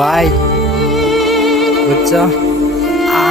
ভাই বুঝছো,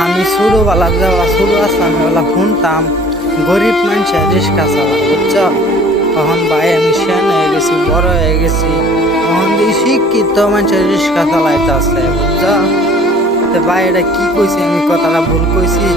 আমি ছোটবেলা যাওয়া ছোট আসলাম ওলা শুনতাম গরিব মানুষের রিক্সা চালা বুঝছো। তখন ভাই আমি শেন হয়ে গেছি, বড় হয়ে গেছি, তখন দেখি শিক্ষিত মানুষের রিক্সা চালাইতেছে বুঝছো। তো ভাই এটা কি কইছি, আমি কথাটা ভুল কইছি?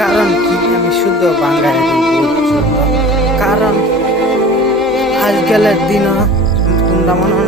কারণ কি আমি শুদ্ধ বাঙালি বুঝছো। কারণ আজকালের দিনও তোমরা মনে হয়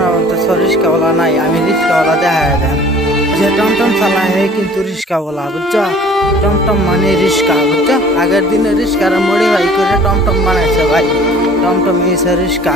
রিক্সাওয়ালা নাই, আমি রিক্সাওয়ালা দেখা দেন যে টমটম চালায় হে কিন্তু রিক্সাওয়ালা বুঝছো। টমটম মানে রিক্সা বুঝছো, আগের দিনে রিক্সার মডিফাই করে টমটম বানাইছে ভাই, টমটম এসে রিক্সা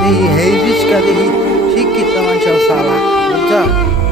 দেখি হেই রিক্সা দেখি শিক্ষিত মানুষও চালা বুঝছো।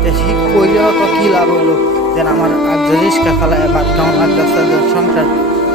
যে শিখ কইলেও তো কি লাভ হলো, যেন আমার একজন রিক্সা চালায় ভাত খাওয়ান লাগতেছে, সংসার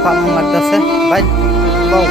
পালন লাগতেছে ভাই। বউ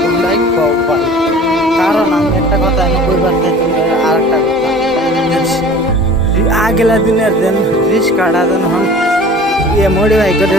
তোমরাই বউ ভাই। কারণ আমি একটা কথা আমি কইবার চাইছি, আর একটা কথা আগেলা দিনের দেন রিক্সাটা যেন মডিফাই করে